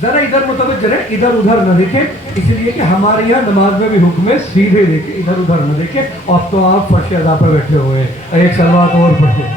ذرا ادھر متوجہ رہے، ادھر ادھر نہ دیکھیں، اس لیے کہ ہمارے یہاں نماز میں بھی حکم ہے سیدھے دیکھیں، ادھر ادھر نہ دیکھیں. اب تو آپ فرش ادا پر بیٹھے ہوئے ہیں، ایک صلوات اور پڑھیں.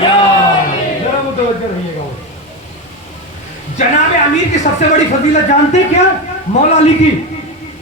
ذرا متوجہ رہیے گا. جناب امیر کی سب سے بڑی فضیلت جانتے کیا؟ مولا علی کی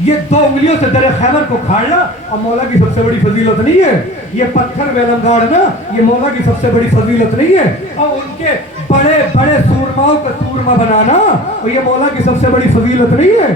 یہ 2 انگلیوں سے در خیبر کو کھاڑنا اور مولا کی سب سے بڑی فضیلت نہیں ہے. یہ پتھر ویلم گاڑنا یہ مولا کی سب سے بڑی فضیلت نہیں ہے. اور ان کے بڑے بڑے سورماؤں کا سورما بنانا اور یہ مولا کی سب سے بڑی فضیلت نہیں ہے.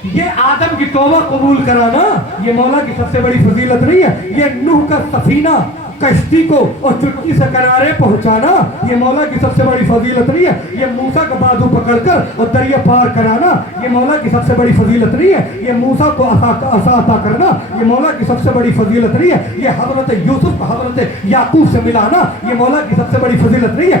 یہ آدم کی توبہ قبول کرانا یہ مولا کی سب سے بڑی فضیلت نہیں ہے. یہ نوح کا سفینہ کشتی کو اور چٹکی سے کنارے پہنچانا یہ مولا کی سب سے بڑی فضیلت نہیں ہے. یہ موسیٰ کا بازو پکڑ کر اور دریا پار کرانا یہ مولا کی سب سے بڑی فضیلت نہیں ہے. یہ موسیٰ کو عصا عطا کرنا یہ مولا کی سب سے بڑی فضیلت نہیں ہے. یہ حضرت یوسف کو حضرت یعقوب سے ملانا یہ مولا کی سب سے بڑی فضیلت نہیں ہے.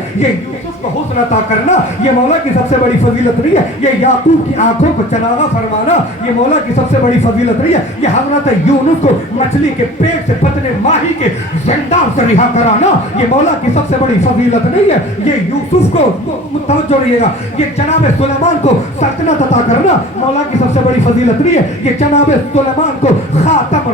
یہ یوسف کو حسن عطا کرنا یہ مولا کی سب سے بڑی فضیلت نہیں ہے. یہ یعقوب کی آنکھوں کو چراغا فرمانا یہ مولا کی سب سے بڑی فضیلت نہیں ہے. یہ حضرت یونس کو مچھلی کے پیٹ سے پتنے ماہی کے سے رہا کرانا یہ مولا کی سب سے بڑی فضیلت نہیں ہے. یہ یوسف کو متوجہ رہیے گا، یہ جناب سلیمان کو سلطنت عطا کرنا مولا کی سب سے بڑی فضیلت نہیں ہے. یہ جناب سلیمان کو خاتم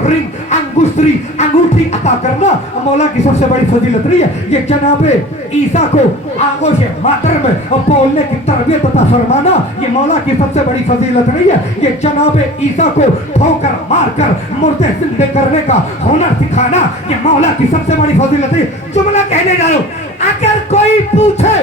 رنگ انگوشتری انگوٹھی عطا کرنا مولا کی سب سے بڑی فضیلت نہیں ہے. یہ جناب عیسیٰ کو آغوش مادر میں اور بولنے کی تربیت عطا فرمانا یہ مولا کی سب سے بڑی فضیلت نہیں ہے. یہ جناب عیسیٰ کو ٹھوکر مار کر مردے زندے کرنے کا ہنر سکھانا یہ مولا کی سب سے بڑی فضیلت ہے. جملہ کہنے جا رہا ہوں، اگر کوئی پوچھے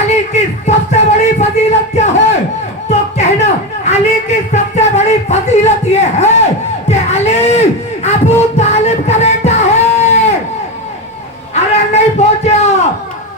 علی کی سب سے بڑی فضیلت کیا ہے تو کہنا علی کی سب سے بڑی فضیلت یہ ہے کہ علی ابو طالب کا بیٹا ہے. ارے نہیں پہنچا،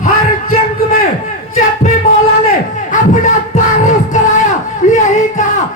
ہر جنگ میں جب بھی مولا نے اپنا تعارف کرایا یہی کہا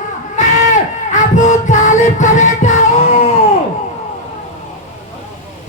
میں ابو طالب کا بیٹا ہوں.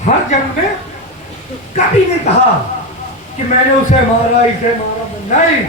ہر جنگ میں کبھی نہیں کہا کہ میں نے اسے مارا اسے مارا، نہیں،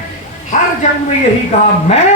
ہر جنگ میں یہی کہا میں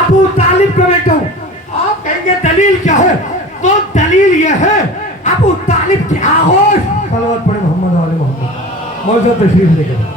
ابو طالب کا بیٹا ہوں. آپ کہیں گے دلیل کیا ہے؟ تو دلیل یہ ہے ابو طالب کی آغوش. صلوات پڑھیں محمد آل محمد. موجود تشریف لے کر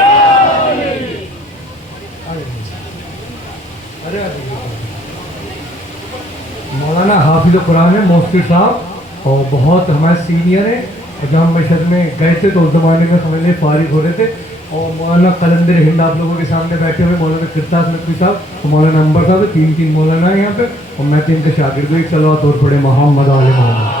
مولانا حافظ قرآن ہے مفتی صاحب اور بہت ہمارے سینئر ہیں. جب ہم مشہد میں گئے تھے تو اس زمانے میں سمجھ لیں فارغ ہو رہے تھے اور مولانا قلندر ہند آپ لوگوں کے سامنے بیٹھے ہوئے مولانا کرتاس نقوی صاحب مولانا انبر صاحب 3 مولانا ہیں یہاں پہ اور میں 3 کے شاگرد ہوں. ایک صلوات اور پڑھے محمد آل محمد.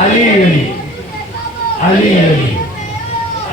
علی علی علی علی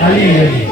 علی علی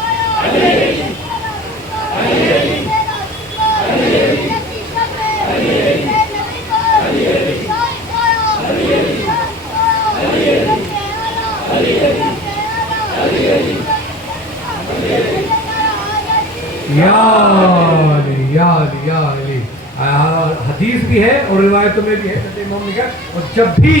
حدیث بھی ہے اور روایتوں میں بھی ہے امام نے کہا اور جب بھی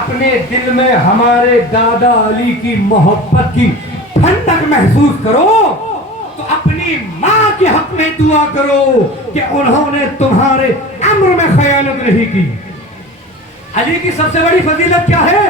اپنے دل میں ہمارے دادا علی کی محبت کی ٹھنڈک محسوس کرو تو اپنی ماں کے حق میں دعا کرو کہ انہوں نے تمہارے امر میں خیانت نہیں کی. علی کی سب سے بڑی فضیلت کیا ہے؟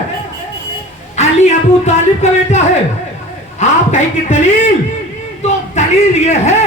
علی ابو طالب کا بیٹا ہے. آپ کہیں کہ دلیل تو دلیل یہ ہے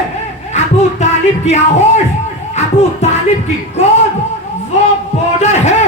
ابو طالب کی آغوش ابو طالب کی گود وہ بارڈر ہے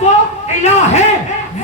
وہ الہ ہے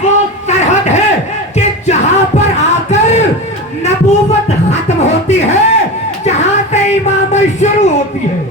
وہ سرحد ہے کہ جہاں پر آ کر نبوت ختم ہوتی ہے جہاں سے امامت شروع ہوتی ہے.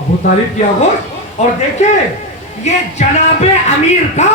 ابو طالب کی آغوش. اور دیکھیں یہ جناب امیر کا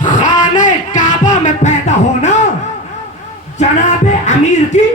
خانہ کعبہ میں پیدا ہونا جناب امیر کی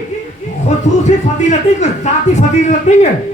خصوصی فضیلت نہیں، کوئی ذاتی فضیلت نہیں ہے،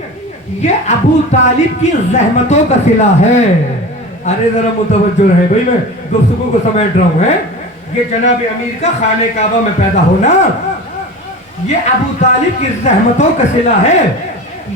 یہ ابو طالب کی رحمتوں کا صلہ ہے. ارے ذرا متوجہ رہے بھائی، میں گفتگو کو سمیٹ رہا ہوں. یہ جناب امیر کا خانہ کعبہ میں پیدا ہونا یہ ابو طالب کی رحمتوں کا صلہ ہے.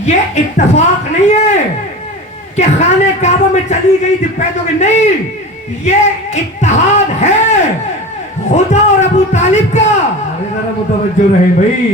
یہ اتفاق نہیں ہے، کہ خانہ کعبہ میں چلی گئی تھی پیدوں کے، نہیں، یہ اتحاد ہے خدا اور ابو طالب کا۔ ارے ذرا متوجہ رہے بھائی،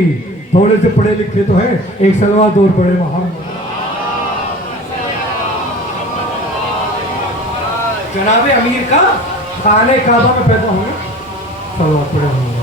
تھوڑے سے پڑھے لکھے تو ہیں، ایک صلوات اور پڑھے محمد۔ جناب امیر کا خانہ کعبہ میں پیدا ہوئے، صلوات پڑھے محمد۔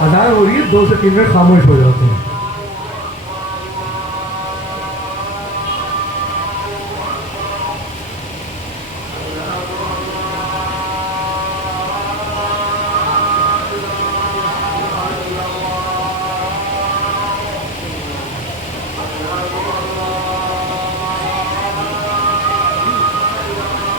اذان ہو رہی ہے، 2 سے 3 منٹ خاموش ہو جاتے ہیں۔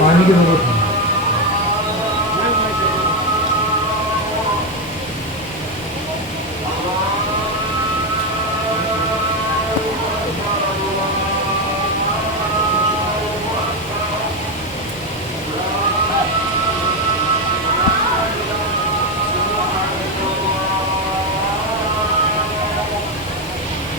پانی کی ضرورت ہے۔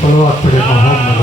صلوات پڑھے محمد۔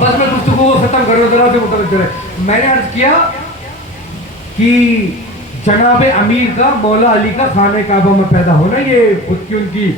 بس میں گفتگو کو ختم کر رہا ہوں، ذرا سے متوجہ رہے۔ میں نے عرض کیا کہ جناب امیر کا مولا علی کا خانہ کعبہ میں پیدا ہونا یہ خود کی ان کی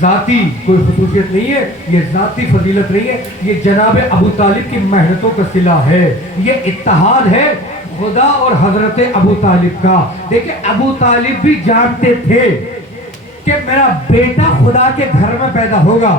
ذاتی کوئی خصوصیت نہیں ہے، یہ ذاتی فضیلت نہیں ہے، یہ جناب ابو طالب کی محنتوں کا صلہ ہے، یہ اتحاد ہے خدا اور حضرت ابو طالب کا۔ دیکھیں ابو طالب بھی جانتے تھے کہ میرا بیٹا خدا کے گھر میں پیدا ہوگا،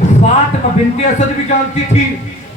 فاطمہ بنت اسد بھی جانتی تھی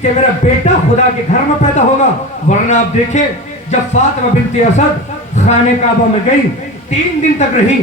کہ میرا بیٹا خدا کے گھر میں پیدا ہوگا، ورنہ آپ دیکھیں جب فاطمہ بنت اسد خانہ کعبہ میں گئی 3 دن تک رہی،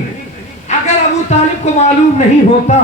اگر ابو طالب کو معلوم نہیں ہوتا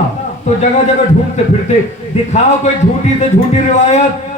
تو جگہ جگہ ڈھونڈتے پھرتے، دکھاؤ کوئی جھوٹی سے جھوٹی روایت،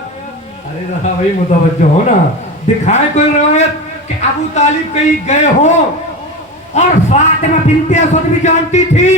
ارے رہا بھائی متوجہ ہو نا، دکھائیں کوئی روایت کہ ابو طالب کہیں گئے ہوں۔ اور فاطمہ بنت اسد بھی جانتی تھی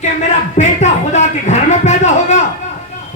کہ میرا بیٹا خدا کے گھر میں پیدا ہوگا،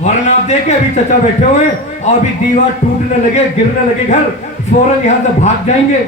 ورنہ آپ دیکھیں ابھی چچا بیٹھے ہوئے اور ابھی دیوار ٹوٹنے لگے، گرنے لگے گھر، فوراً یہاں سے بھاگ جائیں گے،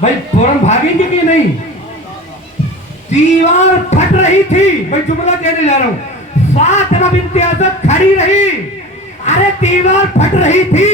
بھائی فوراً بھاگیں گے کہ نہیں؟ دیوار پھٹ رہی تھی، بھائی جملہ کہنے جا رہا ہوں، فاطمہ بنت اسد کھڑی رہی، ارے دیوار پھٹ رہی تھی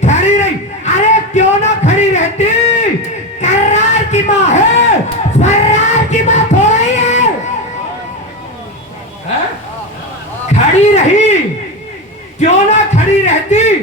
کھڑی رہی، ارے کیوں نہ کھڑی رہتی، کرار کی ماں ہے، فرار کی ماں تھوڑی ہے، کھڑی رہی، کیوں نہ کھڑی رہتی،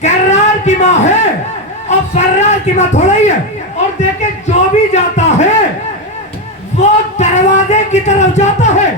کرار کی ماں ہے اور فرار کی ماں تھوڑا ہی ہے۔ اور دیکھیں جو بھی جاتا ہے وہ دروازے کی طرف جاتا ہے،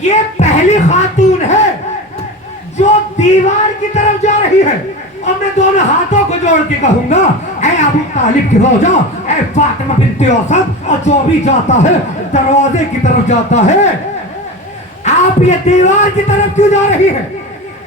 یہ پہلی خاتون ہے جو دیوار کی طرف جا رہی ہے، اور میں دونوں ہاتھوں کو جوڑ کے کہوں گا اے ابو طالب کی روجا، اے فاطمہ بنت اسد، اور جو بھی جاتا ہے دروازے کی طرف جاتا ہے، آپ یہ دیوار کی طرف کیوں جا رہی ہے؟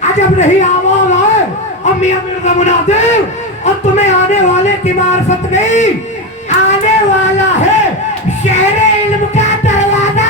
عجب نہیں آواز آئے اور میاں مرزا مناظر اور تمہیں آنے والے کی معرفت نہیں، آنے والا ہے شہر علم کا دروازہ،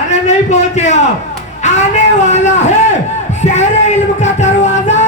ارے نہیں پہنچے آپ، آنے والا ہے شہر علم کا دروازہ،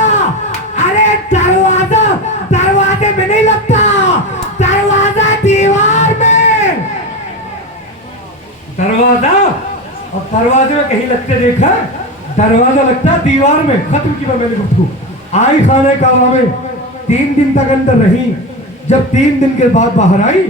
ارے دروازہ دروازے میں نہیں لگتا، دروازہ دیوار میں، دروازہ اور دروازے میں کہیں لگتے دیکھا، دروازہ لگتا دیوار میں، ختم کی میں نے گفتگو۔ آئی خانہ کعبہ میں 3 دن تک اندر رہی، جب 3 دن کے بعد باہر آئی،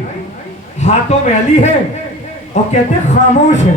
ہاتھوں میں علی ہے اور کہتے خاموش ہے۔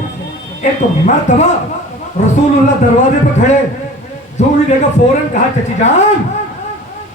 ایک مرتبہ رسول اللہ دروازے پہ کھڑے، جو بھی دیکھا فوراً کہا چچی جان،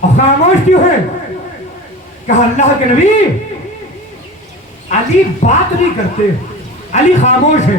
اور خاموش کیوں ہے؟ کہا اللہ کے نبی علی بات نہیں کرتے، علی خاموش ہے۔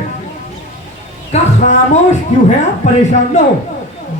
کہ خاموش کیوں ہے؟ آپ پریشان نہ ہو۔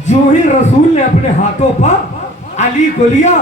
جو ہی رسول نے اپنے ہاتھوں پر علی کو لیا،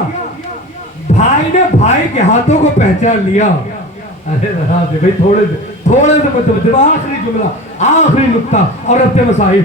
بھائی نے بھائی کے ہاتھوں کو پہچان لیا۔ ارے ذرا سے بھائی تھوڑے سے مطلب آخری جملہ، آخری نقطہ اور اب مسائل۔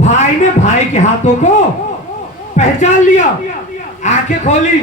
بھائی نے بھائی کے ہاتھوں کو پہچان لیا، آنکھیں کھولی،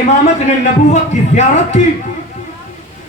امامت نے نبوت کی زیارت کی،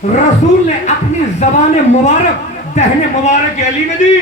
رسول نے اپنی زبان مبارک دہن مبارک علی میں دی،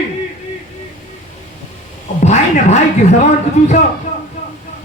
بھائی نے بھائی کی زبان کو چوسا،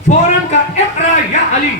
فوراً کا اقرا یا علی،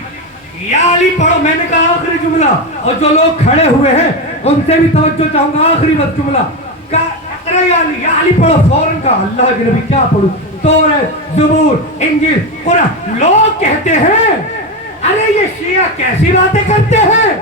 یا علی پڑھو۔ میں نے کہا آخری جملہ، اور جو لوگ کھڑے ہوئے ہیں ان سے بھی توجہ چاہوں گا، آخری بس جملہ کہا اقرا یا علی پڑھو۔ فوراً کا اللہ کے نبی کیا پڑھوں؟ توریت، زبور، انجیل، قرآن۔ لوگ کہتے ہیں ارے یہ شیعہ کیسی باتیں کرتے ہیں،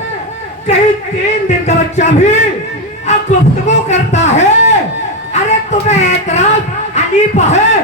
کہیں 3 دن کا بچہ بھی اب گفتگو کرتا ہے۔ ارے تمہیں اعتراض علی پہ ہے،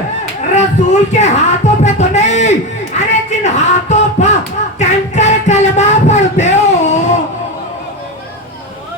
رسول کے ہاتھوں پہ تو نہیں۔ ارے جن ہاتھوں پر کنکر کلمہ پڑھتے ہو،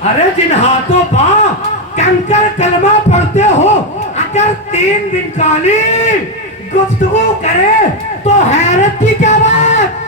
ارے جن ہاتھوں پر کنکر کلمہ پڑھتے ہو، اگر 3 دن کا علی گفتگو کرے تو حیرت کی کیا بات؟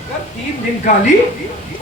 اگر 3 دن کا علی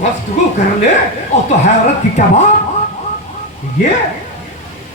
گفتگو کر لے اور تو حیرت کی کیا بات؟ یہ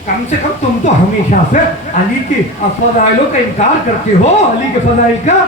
کم سے کم تم تو ہمیشہ سے علی کی فضائلوں کا انکار کرتے ہو، علی کے فضائل کا،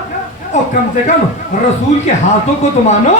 اور کم سے کم رسول کے ہاتھوں کو تو مانو۔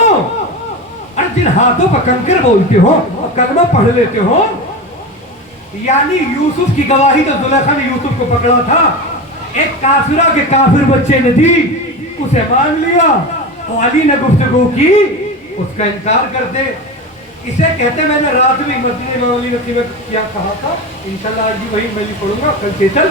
اور جن ہاتھوں پر کنکر بولتے ہو اور کلمہ پڑھ لیتے ہو، یعنی یوسف کی گواہی تو زلیخا نے یوسف کو پکڑا تھا، ایک کافرہ کے کافر بچے نے دی، اسے مان لیا، اور علی نے گفتگو کی، اس کا انکار کرتے۔ اسے کہتے میں نے رات میں مسجد امام علی نقی میں کیا کہا تھا، انشاءاللہ آج بھی وہی میں پڑھوں گا کل چیتل۔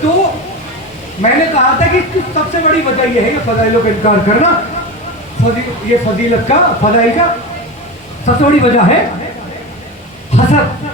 تو میں نے کہا تھا کہ سب سے بڑی وجہ یہ ہے کہ فضائلوں کا انکار کرنا، یہ فضیلت کا، فضائل کا سب سے بڑی وجہ ہے حسد۔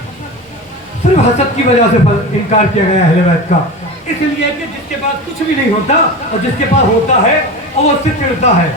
صرف حسد کی وجہ سے انکار کیا گیا اہل بیت کا، اس لیے کہ جس کے پاس کچھ بھی نہیں ہوتا اور جس کے پاس ہوتا ہے وہ اس سے چڑھتا ہے،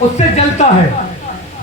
اس سے جلتا ہے۔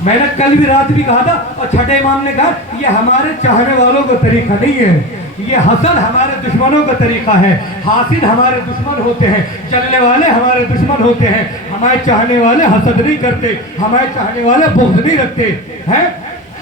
میں نے کل بھی رات بھی کہا تھا، اور چھٹے امام نے کہا یہ ہمارے چاہنے والوں کا طریقہ نہیں ہے، یہ حسد ہمارے دشمنوں کا طریقہ ہے۔ حاسد ہمارے دشمن ہوتے ہیں، جلنے والے ہمارے دشمن ہوتے ہیں، ہمارے چاہنے والے حسد نہیں کرتے، ہمارے چاہنے والے بغض نہیں رکھتے ہیں۔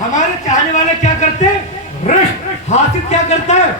ہمارے چاہنے والے کیا کرتے ہیں؟ رشک۔ حاسد کیا کرتا ہے؟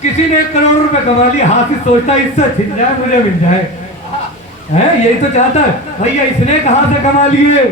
کسی نے 1 کروڑ روپے کما لیا، حاسد سوچتا ہے اس سے چھن جائے مجھے مل جائے، یہی تو چاہتا ہے بھیا اس نے کہاں سے کما لیے،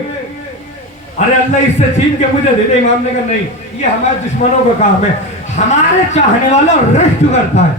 ارے اللہ اس سے چھین کے مجھے دے دے۔ امام نے کہا نہیں، یہ ہمارے دشمنوں کا کام ہے۔ ہمارے چاہنے والا رشک کرتا ہے،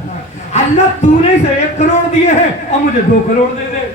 اللہ تو نے اسے 1 کروڑ دیے ہیں اور مجھے 2 کروڑ دے دے،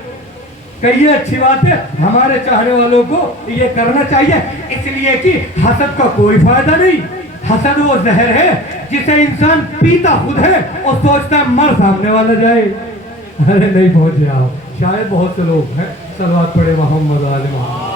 کہ یہ اچھی بات ہے۔ ہمارے چاہنے والوں کو یہ کرنا چاہیے، اس لیے کہ حسد کا کوئی فائدہ نہیں۔ حسد وہ زہر ہے جسے انسان پیتا خود ہے اور سوچتا ہے مر سامنے والا جائے۔ ارے نہیں پہنچے آپ، شاید بہت سے لوگ ہیں، صلوات پڑھے محمد آل محمد۔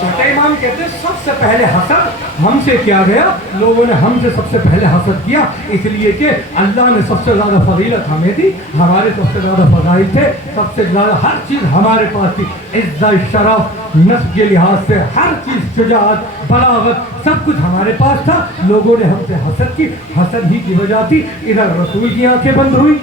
چھٹے امام کہتے ہیں سب سے پہلے حسد ہم سے کیا گیا، لوگوں نے ہم سے سب سے پہلے حسد کیا، اس لیے کہ اللہ نے سب سے زیادہ فضیلت ہمیں دی، ہمارے سب سے زیادہ فضائل تھے، سب سے زیادہ ہر چیز ہمارے پاس تھی، عزت، شرف، نسب کے لحاظ سے ہر چیز، شجاعت، بلاغت، سب کچھ ہمارے پاس تھا۔ لوگوں نے ہم سے حسد کی، حسد ہی کی وجہ تھی ادھر رسول کی آنکھیں بند ہوئی،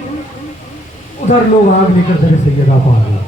ادھر لوگ آگ لے کر در سیدہ پا گئے۔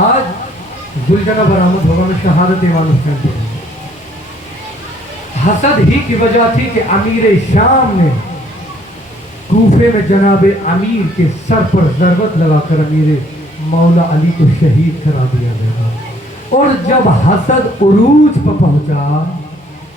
آج ذوالجنہ برآمد ہوگا، میں شہادت امام حسین پہ حسد ہی کی وجہ تھی کہ امیر شام نے کوفے میں جناب امیر کے سر پر ضربت لگا کر امیر مولا علی کو شہید کرا دیا گیا، اور جب حسد عروج پر پہنچا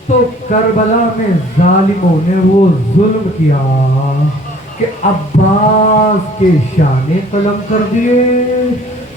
تو کربلا میں ظالموں نے وہ ظلم کیا کہ عباس کے شانے قلم کر دیے،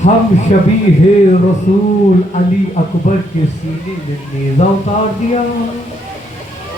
ہم شبیہ رسول علی اکبر کے سینے میں نیزہ اتار دیا،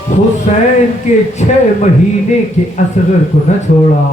حسین کے 6 مہینے کے اصغر کو نہ چھوڑا۔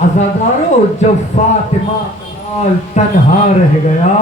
عزادارو جب فاطمہ تنہا رہ گیا،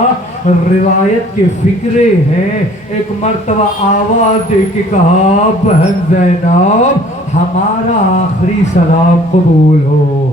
روایت کے فکرے ہیں، ایک مرتبہ آواز دے کے کہا بہن زینب ہمارا آخری سلام قبول ہو۔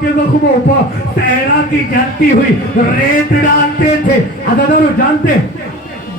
کے زخموں پر صحرا کی جلتی ہوئی ریت ڈالتے تھے۔ عزیزانو جانتے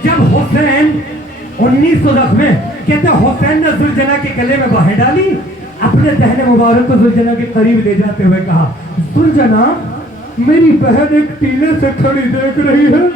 جب حسین 1900 زخمیں کہتے حسین نے ذوالجناح کے گلے میں باہیں ڈالی، اپنے دہن مبارک کو ذوالجناح کے قریب لے جاتے ہوئے کہا ذوالجناح میری بہن ایک ٹیلے سے کھڑی دیکھ رہی ہے،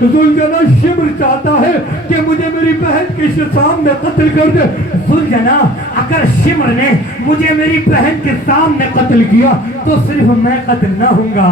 ذوالجناح شمر چاہتا ہے کہ مجھے میری بہن کے سامنے قتل کر دے۔ ذوالجناح اگر شمر نے مجھے میری بہن کے سامنے قتل کیا تو صرف میں قتل نہ ہوں گا،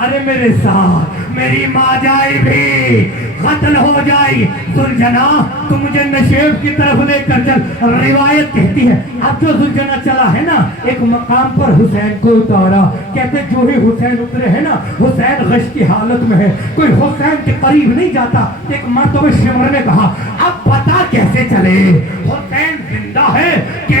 ارے میرے ساتھ میری ماں جائے بھی قتل ہو جائے۔ ذوالجناح تو مجھے نشیب کی طرف لے کر چل۔ روایت کہتی ہے اب جو ذوالجناح چلا ہے نا، ایک مقام پر حسین کو اتارا، کہتے جو ہی حسین اترے ہیں نا، حسین غش کی حالت میں ہے، کوئی حسین کے قریب نہیں جاتا۔ ایک مرتبہ شمر نے کہا اب پتا کیسے چلے حسین زندہ ہے کہ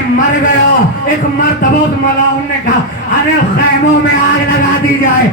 مر گیا؟ ایک مرتبہ ملاؤن نے کہا ارے خیموں میں آگ لگا دی جائے۔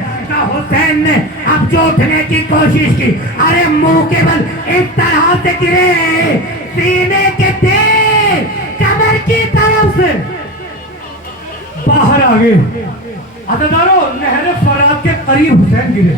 حسین نے اب جو اٹھنے کی کوشش کی، ارے منہ کے بل اس طرح سے گرے، سینے کے تیر کمر کی طرف سے باہر آگے۔ عزیزانو نہر فرات کے قریب حسین گرے،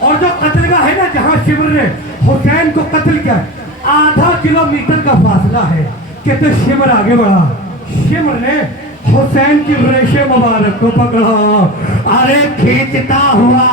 اور جو قتل گاہ ہے نا جہاں شمر نے حسین کو قتل کیا، 0.5 کلومیٹر کا فاصلہ ہے۔ کہتے شمر آگے بڑھا، شمر نے حسین کی ریش مبارک کو پکڑا، ارے کھینچتا ہوا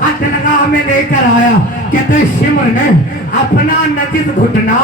قتل گاہ میں لے کر آیا۔ کہتے شمر نے اپنا نجس گھٹنا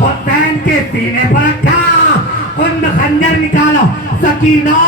حسین کے سینے پر رکھا، کند خنجر نکالا۔ سکینہ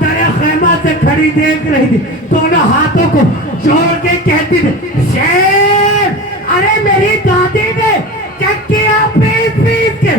در خیمہ سے کھڑی دیکھ رہی تھی، دونوں ہاتھوں کو جوڑ کے کہتی تھی شیر ارے میری دادی نے چکیاں پیس پیس کے،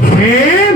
شیر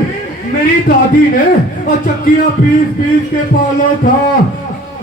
میری دادی نے اور چکیاں پیس پیس کے پالا تھا۔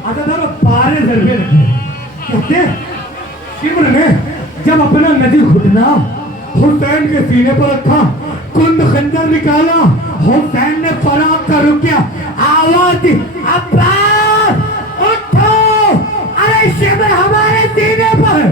عزیزانو پارے ضربے لگے، کہتے شمر نے جب اپنا نجس گھٹنا حسین کے سینے پر رکھا، کند خنجر نکالا، حسین نے فراق کا رکیا، آواز دی عباس اٹھو، ارے شمر ہمارے سینے پر۔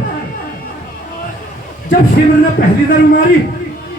جب شمر نے پہلی ضرب ماری،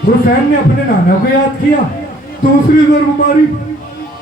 حسین نے اپنے نانا کو یاد کیا، دوسری ضرب ماری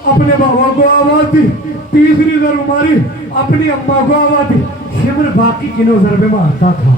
اپنے بابا کو آواز دی، تیسری ضرب ماری اپنی اماں کو آواز دی۔ شمر باقی کنوں ضربے مارتا تھا،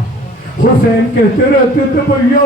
حسین کہتے رہتے تھے بھیا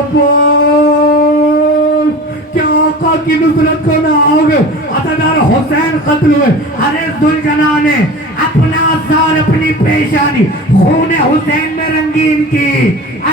کیا آقا کی نصرت کو نہ آؤگے؟ عزیزان حسین قتل ہوئے، ارے ذوالجناح نے اپنا زار اپنی پیشانی خون حسین میں رنگین کی،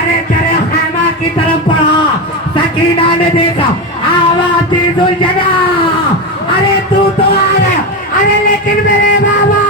ارے تیرے خیمہ کی طرف پڑھا۔ سکینہ نے دیکھا، آواز دی ذوالجناح ارے تو آ گیا، ارے لیکن میرے بابا۔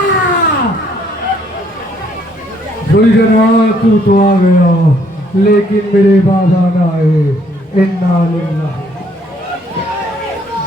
ذوالجناح تو آ گیا لیکن میرے بابا نہ آئے، انا للہ۔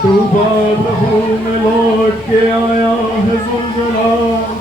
ڈوبا لہو میں لوٹ کے آیا ہے ذوالجلال،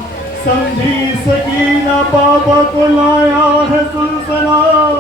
سمجھی سکینہ بابا کو لایا ہے ذوالجلال،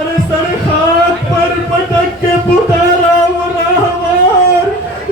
ارے سر خاک پر پٹک کے پکارا وہ راہوار،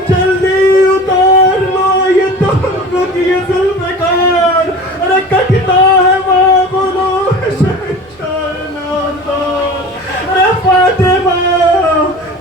جلدی اتار لو یہ تحرک یہ ذوالفقار، ارے کٹتا ہے وہاں غلوح شہنشاہ نامدار، ارے فاطمہ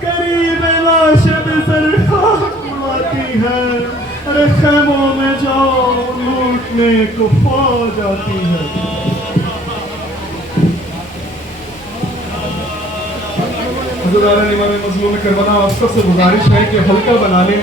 قریب لاش بسر خاک آتی ہے، ارے خیموں میں جاؤ لوٹنے کو فوج آتی ہے۔ حضرت امام مظلوم کربلا آپ سب سے گزارش ہے کہ ہلکا بنا لیں،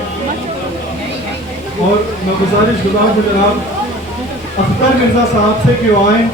اور میں گزارش گزار ہوں جناب اختر مرزا صاحب سے کہ وہ آئیں،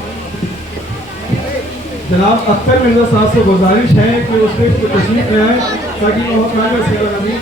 جناب اختر مرزا صاحب سے گزارش ہے کہ اس پہ تشریف لے آئیں تاکہ وہ کہاں سیرہ نبی